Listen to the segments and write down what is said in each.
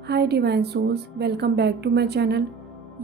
Hi divine souls, welcome back to my channel.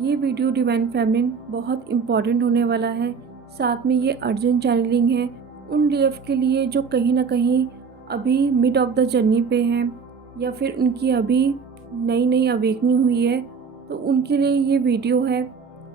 ये video divine feminine बहुत important होने वाला है। साथ में ये अर्जेंट चैनलिंग है उन डीएफ के लिए जो कहीं ना कहीं अभी मिड ऑफ द जर्नी पे हैं या फिर उनकी अभी नई नई अवेकनिंग हुई है, तो उनके लिए ये वीडियो है।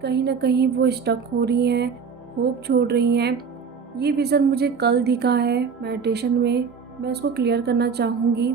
कहीं ना कहीं वो स्टक हो रही हैं, होप छोड़ रही हैं। ये विज़न मुझे कल दिखा है मेडिटेशन में, मैं इसको क्लियर करना चाहूँगी।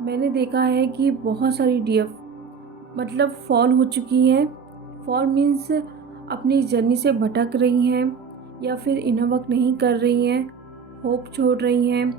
मैंने देखा है कि बहुत सारी डीएफ मतलब फॉल हो चुकी हैं। फॉल मीन्स अपनी जर्नी से भटक रही हैं या फिर इनर वर्क नहीं कर रही हैं, होप छोड़ रही हैं,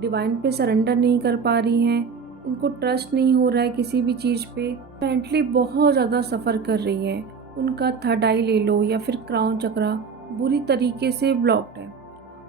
डिवाइन पे सरेंडर नहीं कर पा रही हैं, उनको ट्रस्ट नहीं हो रहा है किसी भी चीज़ पे। मेंटली बहुत ज़्यादा सफ़र कर रही हैं। उनका थर्ड आई ले लो या फिर क्राउन चक्रा बुरी तरीके से ब्लॉक्ड है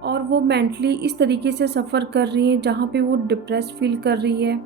और वो मेंटली इस तरीके से सफ़र कर रही हैं जहाँ पे वो डिप्रेस फील कर रही है,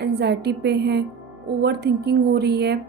एंजाइटी पे हैं, ओवर थिंकिंग हो रही है।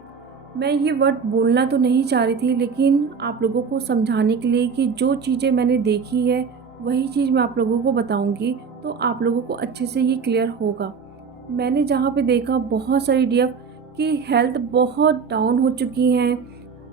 मैं ये वर्ड बोलना तो नहीं चाह रही थी, लेकिन आप लोगों को समझाने के लिए कि जो चीज़ें मैंने देखी है वही चीज़ मैं आप लोगों को बताऊंगी, तो आप लोगों को अच्छे से ये क्लियर होगा। मैंने जहाँ पे देखा बहुत सारी डीएफ की हेल्थ बहुत डाउन हो चुकी हैं,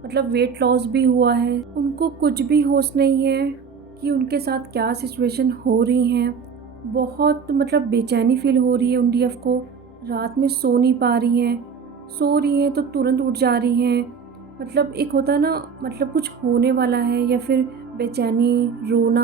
मतलब वेट लॉस भी हुआ है, उनको कुछ भी होश नहीं है कि उनके साथ क्या सिचुएशन हो रही हैं। बहुत मतलब बेचैनी फील हो रही है उन डीएफ को, रात में सो नहीं पा रही हैं, सो रही हैं तो तुरंत उठ जा रही हैं। मतलब एक होता है ना, मतलब कुछ होने वाला है या फिर बेचैनी, रोना,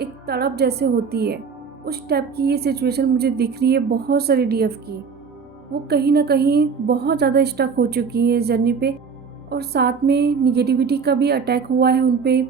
एक तड़प जैसे होती है, उस टाइप की ये सिचुएशन मुझे दिख रही है बहुत सारी डीएफ की। वो कहीं ना कहीं बहुत ज़्यादा स्टक हो चुकी है इस जर्नी पे, और साथ में निगेटिविटी का भी अटैक हुआ है उन पे,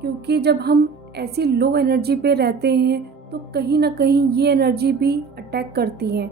क्योंकि जब हम ऐसी लो एनर्जी पे रहते हैं तो कहीं ना कहीं ये एनर्जी भी अटैक करती है।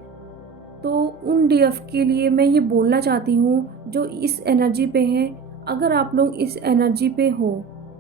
तो उन डीएफ के लिए मैं ये बोलना चाहती हूँ जो इस एनर्जी पे हैं, अगर आप लोग इस एनर्जी पे हो,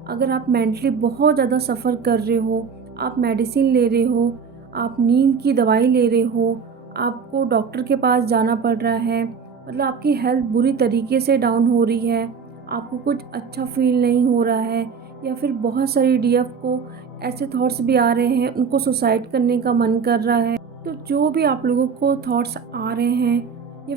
अगर आप मेंटली बहुत ज़्यादा सफ़र कर रहे हो, आप मेडिसिन ले रहे हो, आप नींद की दवाई ले रहे हो, आपको डॉक्टर के पास जाना पड़ रहा है, मतलब आपकी हेल्थ बुरी तरीके से डाउन हो रही है, आपको कुछ अच्छा फील नहीं हो रहा है, या फिर बहुत सारी डीएफ को ऐसे थॉट्स भी आ रहे हैं उनको सुसाइड करने का मन कर रहा है। तो जो भी आप लोगों को थॉट्स आ रहे हैं या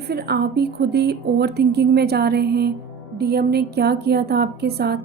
फिर आप ही खुद ही ओवर थिंकिंग में जा रहे हैं, डीएम ने क्या किया था आपके साथ,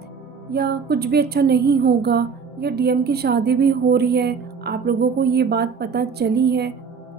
या कुछ भी अच्छा नहीं होगा, या डीएम की शादी भी हो रही है, आप लोगों को ये बात पता चली है,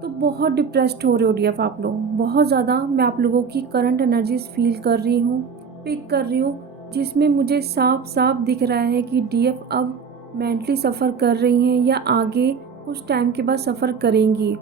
तो बहुत डिप्रेस्ड हो रहे हो डीएफ आप लोग बहुत ज़्यादा। मैं आप लोगों की करंट एनर्जीज फील कर रही हूँ, पिक कर रही हूँ, जिसमें मुझे साफ साफ दिख रहा है कि डीएफ अब मेंटली सफ़र कर रही हैं या आगे कुछ टाइम के बाद सफ़र करेंगी।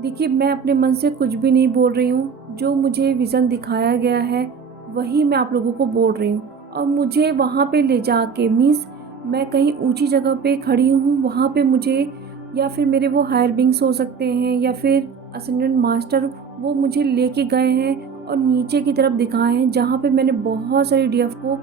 देखिए, मैं अपने मन से कुछ भी नहीं बोल रही हूँ, जो मुझे विज़न दिखाया गया है वही मैं आप लोगों को बोल रही हूँ। और मुझे वहाँ पे ले जा के मीन्स मैं कहीं ऊंची जगह पे खड़ी हूँ, वहाँ पे मुझे या फिर मेरे वो हायर बिंग्स हो सकते हैं या फिर असेंडेंट मास्टर, वो मुझे लेके गए हैं और नीचे की तरफ दिखाए हैं जहाँ पे मैंने बहुत सारी डीएफ को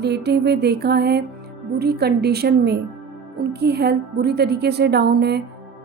लेटे हुए देखा है, बुरी कंडीशन में। उनकी हेल्थ बुरी तरीके से डाउन है,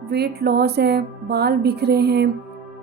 वेट लॉस है, बाल बिखरे हैं,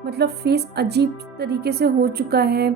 मतलब फेस अजीब तरीके से हो चुका है।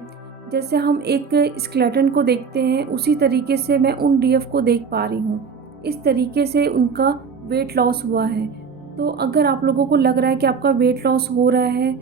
जैसे हम एक स्केलेटन को देखते हैं उसी तरीके से मैं उन डीएफ को देख पा रही हूँ, इस तरीके से उनका वेट लॉस हुआ है। तो अगर आप लोगों को लग रहा है कि आपका वेट लॉस हो रहा है,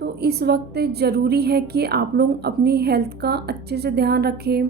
तो इस वक्त ज़रूरी है कि आप लोग अपनी हेल्थ का अच्छे से ध्यान रखें,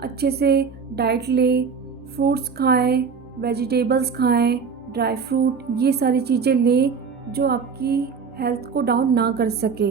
अच्छे से डाइट लें, फ्रूट्स खाएं, वेजिटेबल्स खाएं, ड्राई फ्रूट, ये सारी चीज़ें लें जो आपकी हेल्थ को डाउन ना कर सके।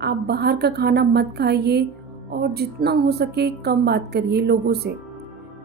आप बाहर का खाना मत खाइए और जितना हो सके कम बात करिए लोगों से,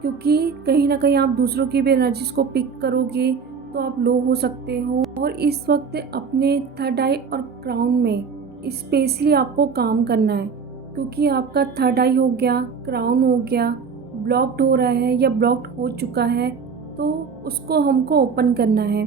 क्योंकि कहीं ना कहीं आप दूसरों की भी एनर्जीज को पिक करोगे तो आप लो हो सकते हो। और इस वक्त अपने थर्ड आई और क्राउन में स्पेशली आपको काम करना है, क्योंकि आपका थर्ड आई हो गया, क्राउन हो गया, ब्लॉक्ड हो रहा है या ब्लॉक्ड हो चुका है, तो उसको हमको ओपन करना है।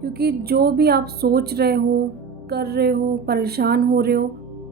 क्योंकि जो भी आप सोच रहे हो, कर रहे हो, परेशान हो रहे हो,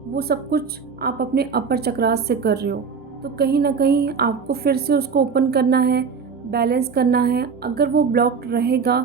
वो सब कुछ आप अपने अपर चक्रास से कर रहे हो। तो कहीं ना कहीं आपको फिर से उसको ओपन करना है, बैलेंस करना है। अगर वो ब्लॉक्ड रहेगा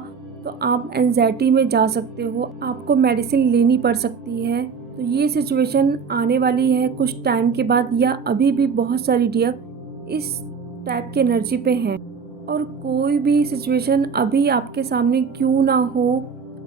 तो आप एंजाइटी में जा सकते हो, आपको मेडिसिन लेनी पड़ सकती है। तो ये सिचुएशन आने वाली है कुछ टाइम के बाद, या अभी भी बहुत सारी डीएफ इस टाइप की एनर्जी पे हैं। और कोई भी सिचुएशन अभी आपके सामने क्यों ना हो,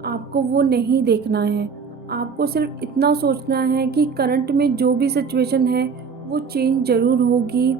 आपको वो नहीं देखना है, आपको सिर्फ इतना सोचना है कि करंट में जो भी सिचुएशन है वो चेंज ज़रूर होगी।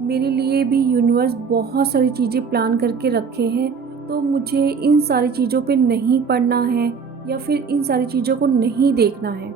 मेरे लिए भी यूनिवर्स बहुत सारी चीज़ें प्लान करके रखे हैं, तो मुझे इन सारी चीज़ों पे नहीं पड़ना है या फिर इन सारी चीज़ों को नहीं देखना है।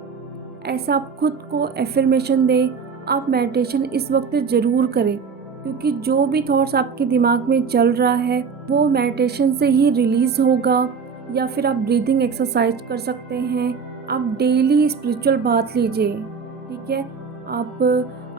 ऐसा आप खुद को एफ़र्मेशन दें। आप मेडिटेशन इस वक्त ज़रूर करें, क्योंकि जो भी थॉट्स आपके दिमाग में चल रहा है वो मेडिटेशन से ही रिलीज़ होगा। या फिर आप ब्रीदिंग एक्सरसाइज कर सकते हैं। आप डेली स्पिरिचुअल बाथ लीजिए, ठीक है। आप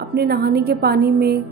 अपने नहाने के पानी में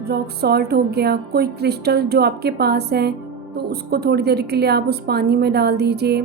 रॉक सॉल्ट हो गया, कोई क्रिस्टल जो आपके पास है, तो उसको थोड़ी देर के लिए आप उस पानी में डाल दीजिए।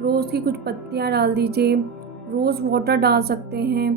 रोज़ की कुछ पत्तियाँ डाल दीजिए, रोज़ वाटर डाल सकते हैं।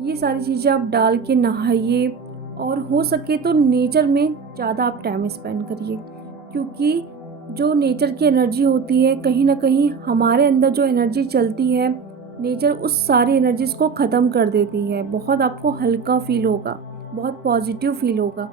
ये सारी चीज़ें आप डाल के नहाइए, और हो सके तो नेचर में ज़्यादा आप टाइम स्पेंड करिए, क्योंकि जो नेचर की एनर्जी होती है, कहीं ना कहीं हमारे अंदर जो एनर्जी चलती है, नेचर उस सारी एनर्जीज़ को ख़त्म कर देती है। बहुत आपको हल्का फील होगा, बहुत पॉजिटिव फील होगा।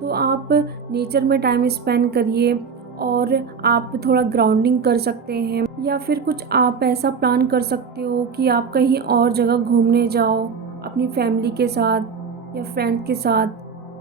तो आप नेचर में टाइम स्पेंड करिए, और आप थोड़ा ग्राउंडिंग कर सकते हैं, या फिर कुछ आप ऐसा प्लान कर सकते हो कि आप कहीं और जगह घूमने जाओ अपनी फैमिली के साथ या फ्रेंड के साथ,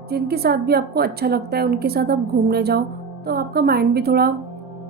जिनके साथ भी आपको अच्छा लगता है उनके साथ आप घूमने जाओ। तो आपका माइंड भी थोड़ा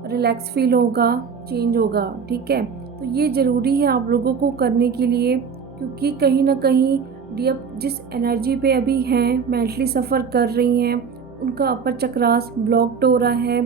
रिलैक्स फील होगा, चेंज होगा, ठीक है। तो ये ज़रूरी है आप लोगों को करने के लिए, क्योंकि कहीं ना कहीं आप जिस एनर्जी पे अभी हैं, मेंटली सफ़र कर रही हैं, उनका अपर चक्रास ब्लॉक्ड हो रहा है,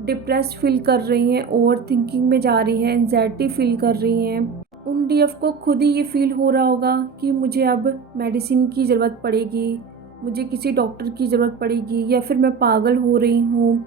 डिप्रेस्ड फील कर रही हैं, ओवर थिंकिंग में जा रही हैं, एंजाइटी फील कर रही हैं। उन डीएफ को खुद ही ये फील हो रहा होगा कि मुझे अब मेडिसिन की ज़रूरत पड़ेगी, मुझे किसी डॉक्टर की ज़रूरत पड़ेगी, या फिर मैं पागल हो रही हूँ,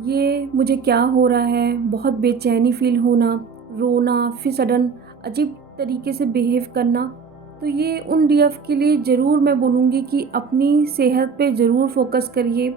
ये मुझे क्या हो रहा है। बहुत बेचैनी फील होना, रोना, फिर सडन अजीब तरीके से बिहेव करना। तो ये उन डीएफ के लिए ज़रूर मैं बोलूँगी कि अपनी सेहत पे ज़रूर फोकस करिए।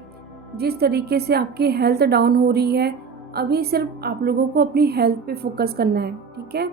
जिस तरीके से आपकी हेल्थ डाउन हो रही है, अभी सिर्फ आप लोगों को अपनी हेल्थ पे फोकस करना है, ठीक है।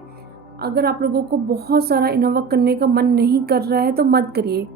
अगर आप लोगों को बहुत सारा इनर वर्क करने का मन नहीं कर रहा है तो मत करिए।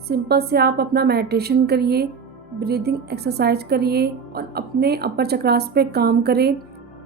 सिंपल से आप अपना मेडिटेशन करिए, ब्रीदिंग एक्सरसाइज करिए, और अपने अपर चक्रास पे काम करें,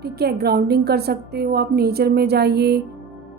ठीक है। ग्राउंडिंग कर सकते हो, आप नेचर में जाइए,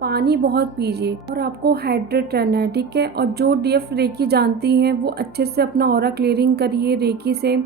पानी बहुत पीजिए, और आपको हाइड्रेट रहना है, ठीक है। और जो डीएफ रेकी जानती हैं वो अच्छे से अपना ऑरा क्लियरिंग करिए रेकी से,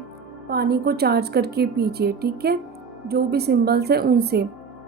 पानी को चार्ज करके पीजिए, ठीक है, जो भी सिंबल्स हैं उनसे।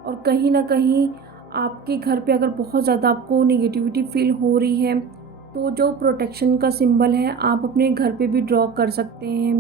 और कहीं ना कहीं आपके घर पे अगर बहुत ज़्यादा आपको नेगेटिविटी फील हो रही है, तो जो प्रोटेक्शन का सिंबल है आप अपने घर पे भी ड्रॉ कर सकते हैं।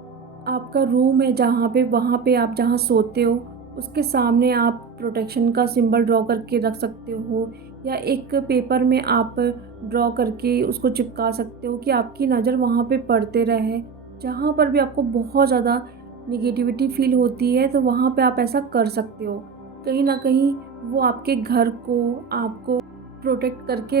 आपका रूम है जहाँ पे, वहाँ पे आप जहाँ सोते हो उसके सामने आप प्रोटेक्शन का सिंबल ड्रॉ करके रख सकते हो, या एक पेपर में आप ड्रॉ करके उसको चिपका सकते हो कि आपकी नज़र वहाँ पे पड़ते रहे। जहाँ पर भी आपको बहुत ज़्यादा निगेटिविटी फील होती है तो वहाँ पे आप ऐसा कर सकते हो। कहीं ना कहीं वो आपके घर को, आपको प्रोटेक्ट करके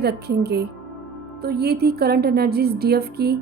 रखेंगे। तो ये थी करंट एनर्जीज डीएफ की।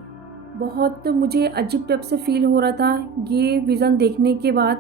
बहुत मुझे अजीब टाइप से फ़ील हो रहा था ये विज़न देखने के बाद,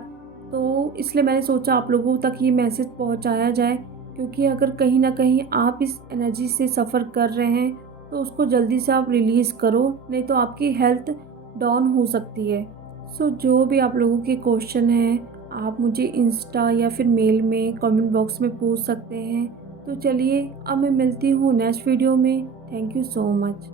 तो इसलिए मैंने सोचा आप लोगों तक ये मैसेज पहुंचाया जाए, क्योंकि अगर कहीं ना कहीं आप इस एनर्जी से सफ़र कर रहे हैं तो उसको जल्दी से आप रिलीज़ करो, नहीं तो आपकी हेल्थ डाउन हो सकती है। सो जो भी आप लोगों के क्वेश्चन हैं आप मुझे इंस्टा या फिर मेल में कमेंट बॉक्स में पूछ सकते हैं। तो चलिए अब मैं मिलती हूँ नेक्स्ट वीडियो में। Thank you so much.